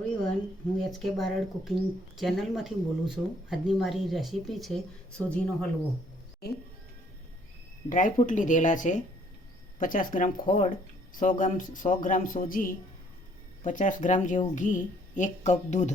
Everyone, હું HK Barad cooking ચેનલમાંથી બોલું છું. આજની મારી રેસીપી છે સોજીનો હલવો. ડ્રાયફ્રૂટ લીધેલા છે, 50 ગ્રામ ખોળ, 100 ગ્રામ સોજી, 50 ગ્રામ જેવું ઘી, 1 કપ દૂધ.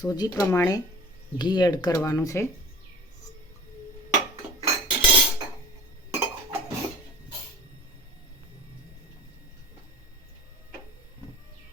સોજી પ્રમાણે ઘી એડ કરવાનું છે.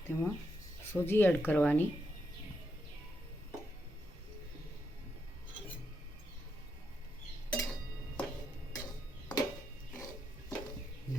તેમાં સોજી એડ કરવાની.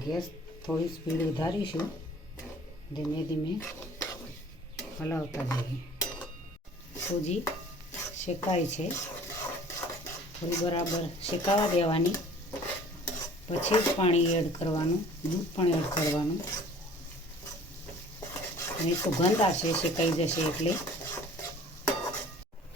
ગેસ થોડી સ્પીડ વધારીશું. ધીમે ધીમે હલાવતા જઈએ. સોજી શેકાય છે, થોડી બરાબર શેકાવા દેવાની. પછી જ પાણી એડ કરવાનું, દૂધ પણ એડ કરવાનું. અને સુગંધ આવશે શેકાઈ જશે એટલે.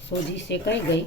સોજી શેકાઈ ગઈ,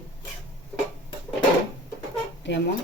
તેમાં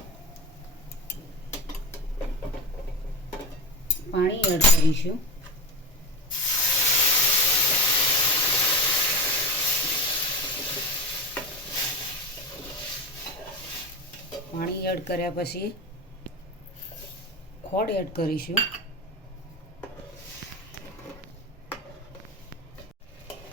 પાણી એડ કરીશું. પાણી એડ કર્યા પછી ખોળ એડ કરીશું.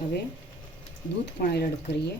હવે દૂધ પણ એડ કરીએ.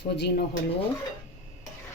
સોજીનો હલવો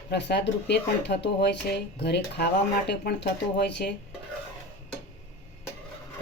પ્રસાદ રૂપે પણ થતો હોય છે, ઘરે ખાવા માટે પણ થતો હોય છે.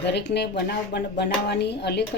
દરેકને બનાવવાની અલગ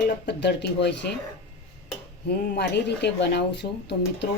અલગ પદ્ધતિ હોય છે. હું મારી રીતે બનાવું છું. તો મિત્રો,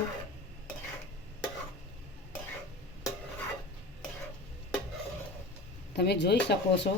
તમે જોઈ શકો છો.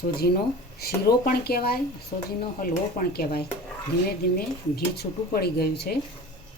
સોજીનો શીરો પણ કહેવાય, સોજીનો હલવો પણ કહેવાય. ધીમે ધીમે ઘી છૂટું પડી ગયું છે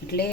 એટલે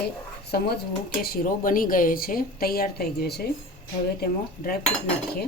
સમજવું કે શીરો બની ગયો છે, તૈયાર થઈ ગયો છે. હવે તેમાં ડ્રાયફ્રૂટ નાખીએ.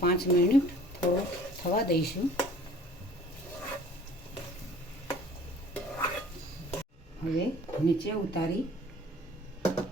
પાંચ મિનિટ થોડું થવા દઈશું. હવે નીચે ઉતારી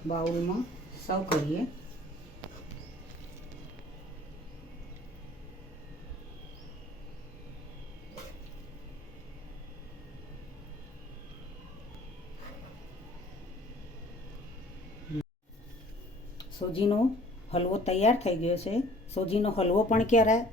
બાઉલમાં સર્વ કરીએ. સોજીનો હલવો તૈયાર થઈ ગયો છે. સોજીનો હલવો પણ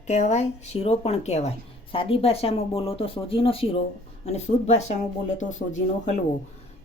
કહેવાય, શીરો પણ કહેવાય. સાદી ભાષામાં બોલો તો સોજીનો શીરો, અને શુદ્ધ ભાષામાં બોલો તો સોજીનો હલવો.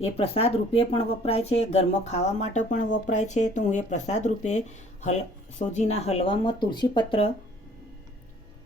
એ પ્રસાદ રૂપે પણ વપરાય છે, ઘરમાં ખાવા માટે પણ વપરાય છે. તો હું એ પ્રસાદ રૂપે સોજીના હલવામાં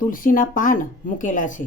તુલસીના પાન મૂકેલા છે.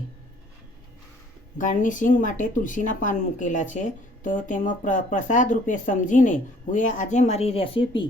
ગાર્નિશિંગ માટે તુલસીના પાન મૂકેલા છે. તો તેમાં પ્રસાદ રૂપે સમજીને હું આજે મારી રેસીપી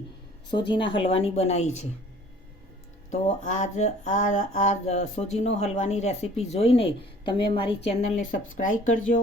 સોજીના હલવાની બનાવી છે. તો આજ સોજીનો હલવાની રેસીપી જોઈને તમે મારી ચેનલને સબસ્ક્રાઈબ કરજો,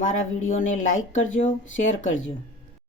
મારા વિડીયોને લાઈક કરજો, શેર કરજો.